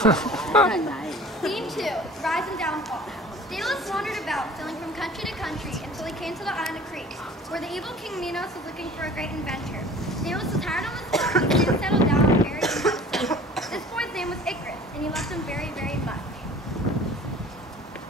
Scene 2, Rise and Downfall. Daedalus wandered about, sailing from country to country, until he came to the island of Crete, where the evil King Minos was looking for a great adventure. Daedalus was tired on the spot, and soon settled down, married, and had a son. This boy's name was Icarus, and he loved him very, very much.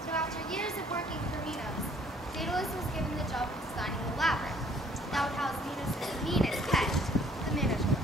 So after years of working for Minos, Daedalus was given the job of designing the labyrinth that would house Minos' meanest pet, the Minotaur.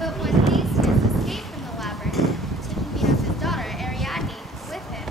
But when Theseus escaped from the labyrinth, taking Minos' daughter, Ariadne, with him,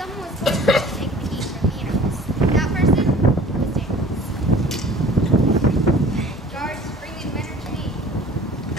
someone was going to have to take the heat from Minos. That person was Daedalus. Guards, bring the inventor to me.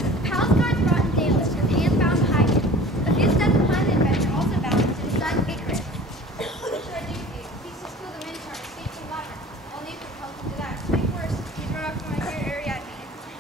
The palace guards brought in Daedalus, his hands bound behind him. A few steps behind the inventor, also bound, was his son Icarus. What should I do with you? Theseus killed the Minotaur and escaped from the labyrinth. I'll need to help him do that. Make worse, he's run off from my dear Ariadne.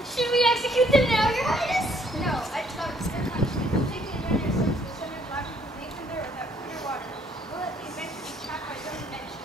Should we execute them now, Your Highness? No, I just thought it was their punishment. We'll take the inventor's son to the center of the labyrinth and leave him there without food or water. We'll let the inventor be trapped by his own invention.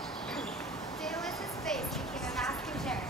Daedalus' face became a mask of terror.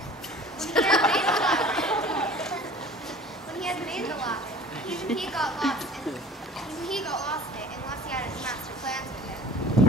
When he had made the labyrinth, even he got lost in it unless he had his master plans with him.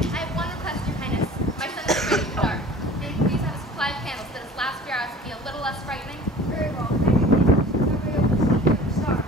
I have one request, Your Highness. My son is afraid of the dark. May we please have a supply of candles that his last few hours would be a little less frightening? Very well. Thank you. Everybody able to see the star.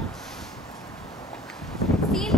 Scene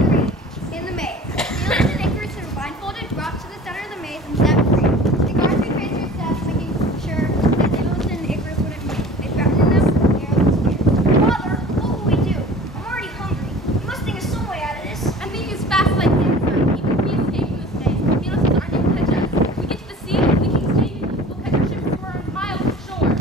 3, in the maze. Daedalus and Icarus are blindfolded, brought to the center of the maze, and set free. The guards retraced their steps, making sure that Daedalus and Icarus wouldn't move. They threatened them with arrows and spears. Father, what will we do? I'm already hungry. You must think of some way out of this. I'm thinking as fast as I can, sir. Even if we escape from this maze, Minos aren't able to catch us. If we get to the sea, the king's navy will catch our ship before we're miles from shore.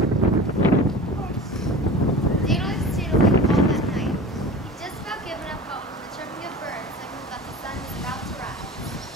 Daedalus stayed awake all that night. He just about given up hope when the chirping of birds signaled that the sun was about to rise.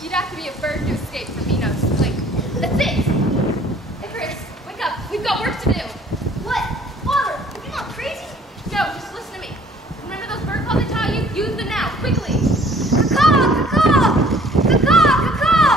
You'd have to be a bird to escape from Minos. Like, that's it! Icarus, wake up. We've got work to do. What? Father, are you not crazy? No, just listen to me. Remember those bird calls I taught you? Use them now, quickly. Caw, caw, caw, caw.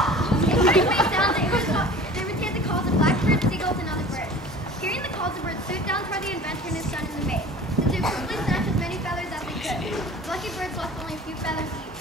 Icarus made sounds that imitated the calls of blackbirds, seagulls, and other birds. Hearing the calls, the birds swooped down toward the inventor and his son in the maze. The two quickly snatched as many feathers as they could. The lucky birds lost only a few feathers each.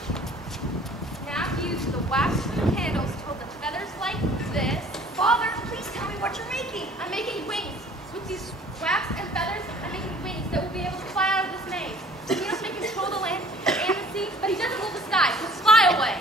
Now use the wax from the candles to hold the feathers like this. Father, please tell me what you're making. I'm making wings. With these wax and feathers, I'm making wings that will be able to fly out of this maze. Minos may control the land and the sea, but he doesn't rule the sky. He'll fly away.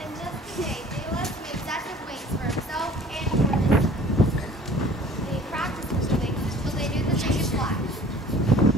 And just today, Daedalus made sets of wings for himself and for his son. They practiced with the wings until they knew that they could fly.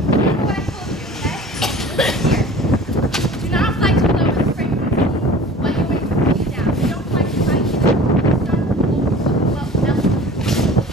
Remember what I told you, okay? Here. Do not fly too low and spring from the sea. Let your wings pull you down. Don't fly too high either. The sun will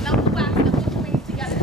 melt the wax that hold your wings together.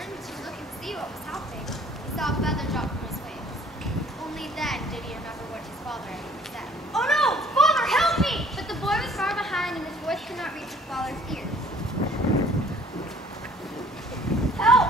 turned to look and see what was happening, he saw a feather drop from his wings. Only then did he remember what his father had said. Oh no! Father, help me! But the boy was far behind and his voice could not reach his father's ears. Help!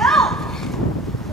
Help!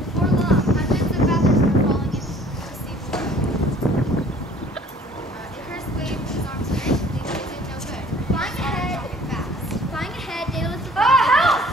Before long, hundreds of feathers were falling into the sea below. Icarus waved his arms frantically, but it did no good. Flying ahead, Fast. flying ahead, Daedalus was Help!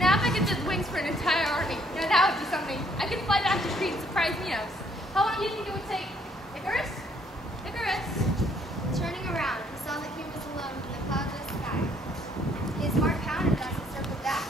Now if I could just wings for an entire army, that would be something. I could fly back to Crete and surprise Minos. How long do you think it would take? Icarus? Icarus? Turning around, he saw that he was alone in the cloudless sky. His heart pounded as he circled back,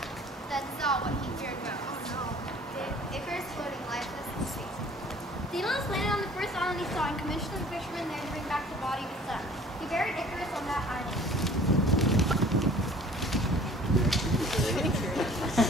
then saw what he feared most. Icarus floating lifeless in space. Daedalus landed on the first island he saw and commissioned the fisherman there to bring back the body of his son. He buried Icarus on that island.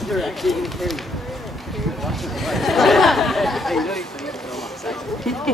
They're actually in carry. I know you can go alongside.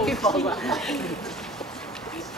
You fall back. It's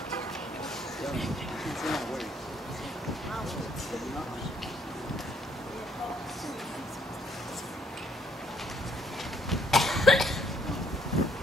not worried.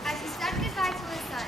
As he said goodbye to his son,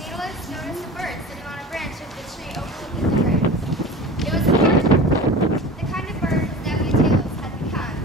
Daedalus noticed a bird sitting on a branch of the tree overlooking the graves. It was a the kind of bird his nephew Talos had become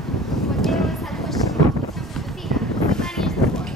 when Daedalus had pushed him off the temple of Athena so many years before.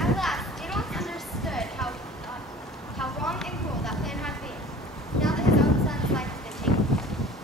At last, Daedalus understood how wrong and cruel that plan had been, now that his own son's life had been taken.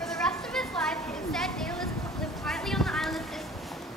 For the rest of his life, instead, Daedalus lived quietly on the island of Sis,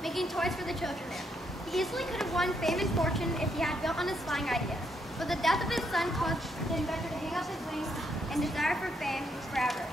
making toys for the children there. He easily could have won fame and fortune if he had built on his flying ideas. But the death of his son caused the inventor to hang up his wings, and desire for fame was forever.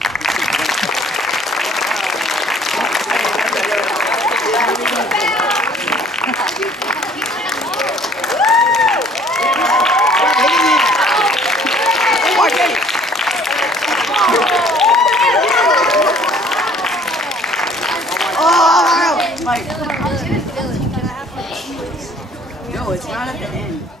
No, it's not at the end.